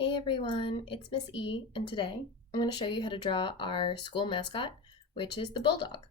Hey everyone, it's Miss E, and today I'm going to show you how to draw our school mascot, which is the bulldog.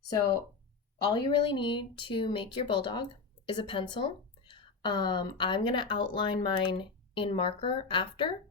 So all you really need to make your bulldog is a pencil. I'm going to outline mine in marker after,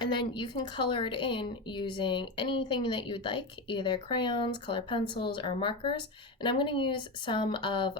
and then you can color it in using anything that you would like, either crayons, color pencils, or markers, and I'm going to use some of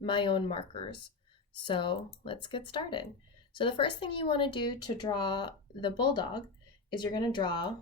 my own markers. So let's get started. So the first thing you want to do to draw the bulldog is you're going to draw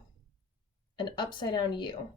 an upside down U.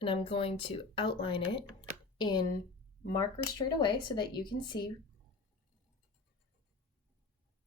And I'm going to outline it in marker straight away so that you can see.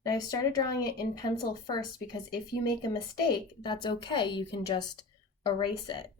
Now I started drawing it in pencil first because if you make a mistake, that's okay. You can just erase it.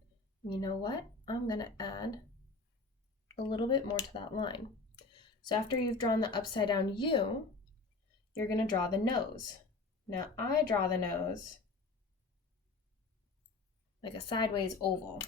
You know what? I'm going to add a little bit more to that line. So after you've drawn the upside down U, you're going to draw the nose. Now I draw the nose like a sideways oval.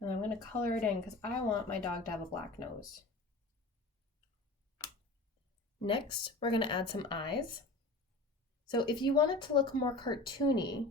And I'm going to color it in because I want my dog to have a black nose. Next, we're going to add some eyes. So if you want it to look more cartoony,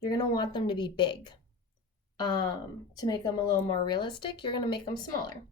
you're going to want them to be big. To make them a little more realistic, you're going to make them smaller.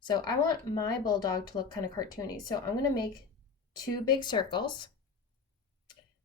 So I want my bulldog to look kind of cartoony. So I'm going to make 2 big circles.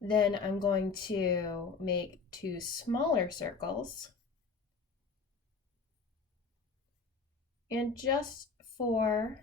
Then I'm going to make 2 smaller circles. And just for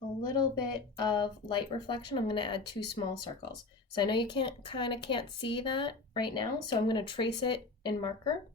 a little bit of light reflection, I'm going to add 2 small circles. So I know you can't see that right now, so I'm going to trace it in marker.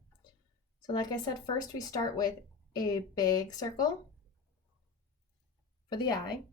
So like I said, first we start with a big circle for the eye,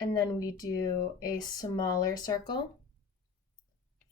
and then we do a smaller circle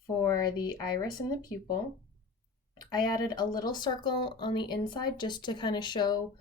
for the iris and the pupil. I added a little circle on the inside just to kind of show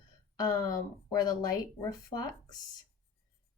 where the light reflects.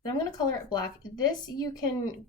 And I'm going to color it black. This you can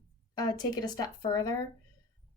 take it a step further,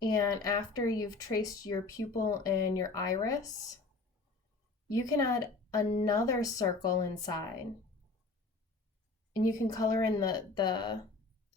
and after you've traced your pupil and your iris, you can add another circle inside, and you can color in the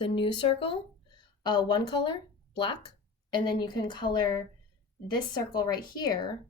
new circle one color, black, and then you can color this circle right here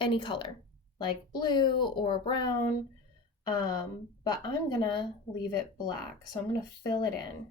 any color, like blue or brown, but I'm gonna leave it black, so I'm gonna fill it in.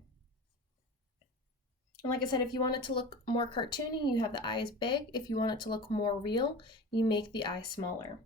And like I said, if you want it to look more cartoony, you have the eyes big. If you want it to look more real, you make the eye smaller.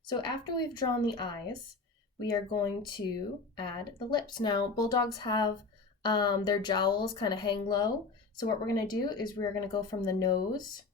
So after we've drawn the eyes, we are going to add the lips. Now, bulldogs have their jowls kind of hang low. So what we're going to do is we're going to go from the nose.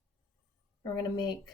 We're going to make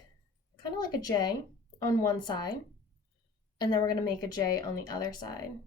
kind of like a J on one side, and then we're going to make a J on the other side.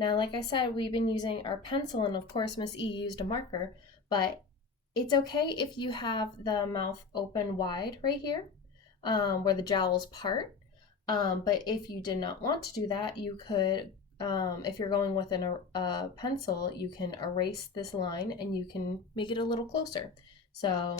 Now, like I said, we've been using our pencil, and of course Miss E used a marker, but it's okay if you have the mouth open wide right here, where the jowls part. But if you did not want to do that, you could, if you're going with a pencil, you can erase this line and you can make it a little closer. So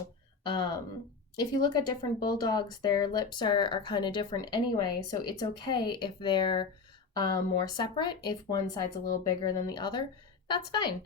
if you look at different bulldogs, their lips are kind of different anyway, so it's okay if they're more separate. If one side's a little bigger than the other, that's fine.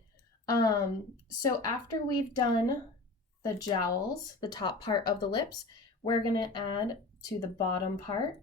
So after we've done the jowls, the top part of the lips, we're going to add to the bottom part,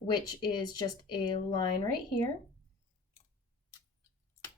which is just a line right here.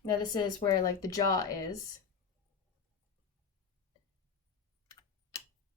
Now this is where like the jaw is.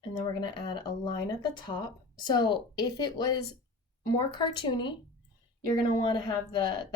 And then we're going to add a line at the top. So if it was more cartoony, you're going to want to have the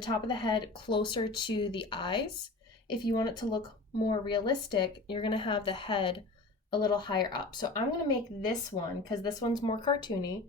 top of the head closer to the eyes. If you want it to look more realistic, you're going to have the head a little higher up. So I'm going to make this one, because this one's more cartoony,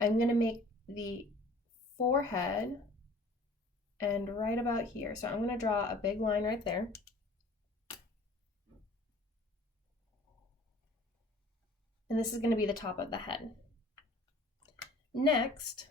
I'm going to make the forehead and right about here. So I'm going to draw a big line right there. And this is going to be the top of the head. Next,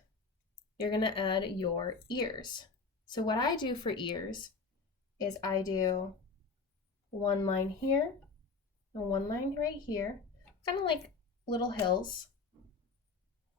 you're going to add your ears. So what I do for ears is I do one line here and one line right here, kind of like little hills.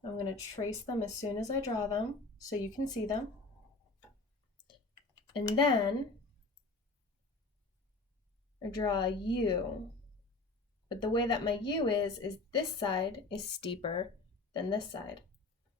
I'm going to trace them as soon as I draw them so you can see them. And then I draw a U. But the way that my U is this side is steeper than this side.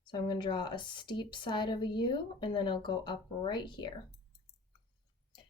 So I'm going to draw a steep side of a U, and then I'll go up right here.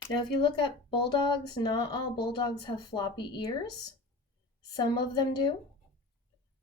Now if you look at bulldogs, not all bulldogs have floppy ears. Some of them do.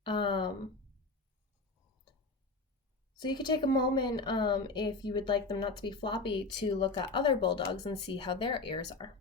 So you could take a moment, if you would like them not to be floppy, to look at other bulldogs and see how their ears are.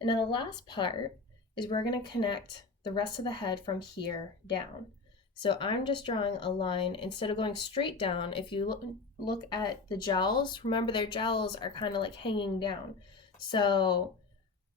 And then the last part is we're going to connect the rest of the head from here down. So I'm just drawing a line. Instead of going straight down, if you look at the jowls, remember their jowls are kind of like hanging down. So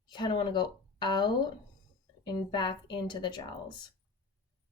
you kind of want to go out and back into the jowls.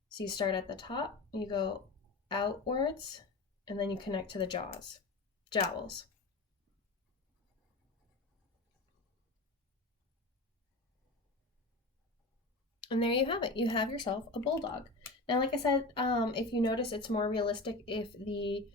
So you start at the top, you go outwards, and then you connect to the jowls. And there you have it. You have yourself a bulldog. Now, like I said, if you notice, it's more realistic if the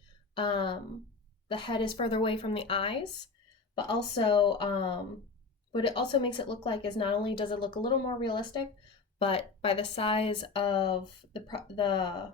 head is further away from the eyes, but also what it also makes it look like is not only does it look a little more realistic, but by the size of the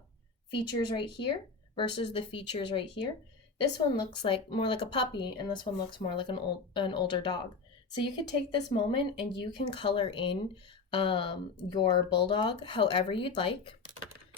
features right here versus the features right here, this one looks like more like a puppy, and this one looks more like an older dog. So you could take this moment and you can color in your bulldog however you'd like.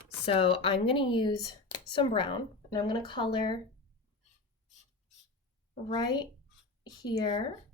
So I'm going to use some brown, and I'm going to color right here.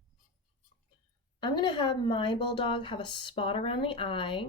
I'm going to have my bulldog have a spot around the eye.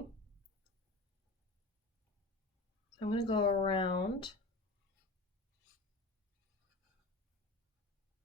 So I'm going to go around.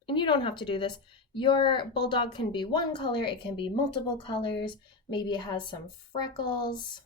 And you don't have to do this. Your bulldog can be one color, it can be multiple colors. Maybe it has some freckles.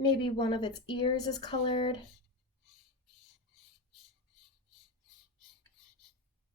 Maybe one of its ears is colored.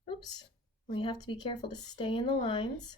Oops, we have to be careful to stay in the lines.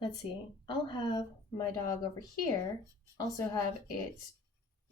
Let's see, I'll have my dog over here also have its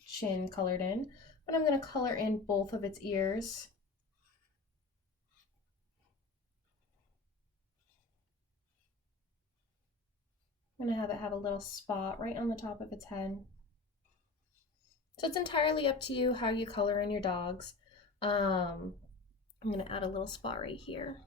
chin colored in, but I'm going to color in both of its ears. I'm going to have it have a little spot right on the top of its head. So it's entirely up to you how you color in your dogs. I'm going to add a little spot right here.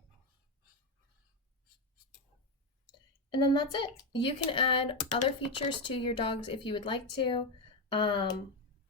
And then that's it. You can add other features to your dogs if you would like to,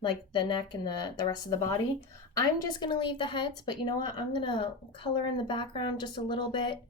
like the neck and the rest of the body. I'm just going to leave the heads, but you know what? I'm going to color in the background just a little bit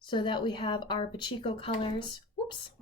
so that we have our Pacheco colors. Whoops.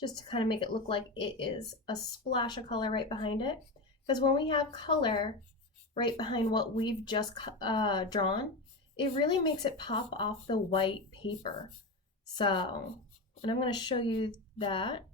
Just to kind of make it look like it is a splash of color right behind it. Because when we have color right behind what we've just drawn, it really makes it pop off the white paper. So, and I'm going to show you that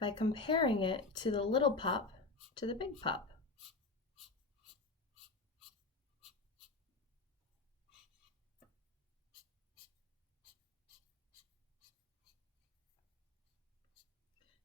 by comparing it to the little pup to the big pup.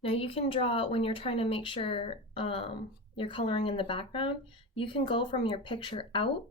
Now you can draw, when you're trying to make sure you're coloring in the background, you can go from your picture out.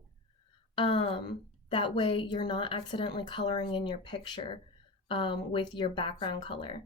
That way you're not accidentally coloring in your picture with your background color.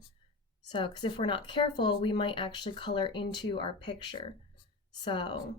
So, because if we're not careful, we might actually color into our picture. So,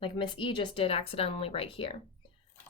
like Miss E just did accidentally right here.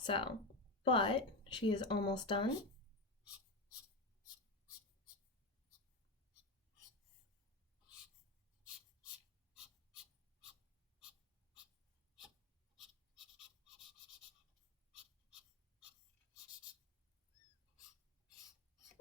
So, but she is almost done.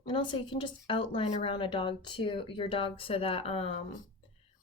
And also you can just outline around your dog so that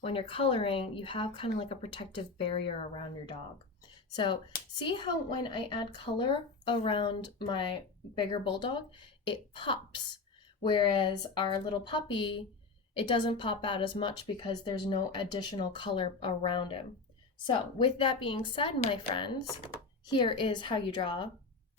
when you're coloring, you have kind of like a protective barrier around your dog. So see how when I add color around my bigger bulldog, it pops. Whereas our little puppy, it doesn't pop out as much because there's no additional color around him. So with that being said, my friends, here is how you draw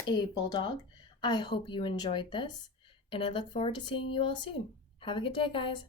a bulldog. I hope you enjoyed this, and I look forward to seeing you all soon. Have a good day, guys.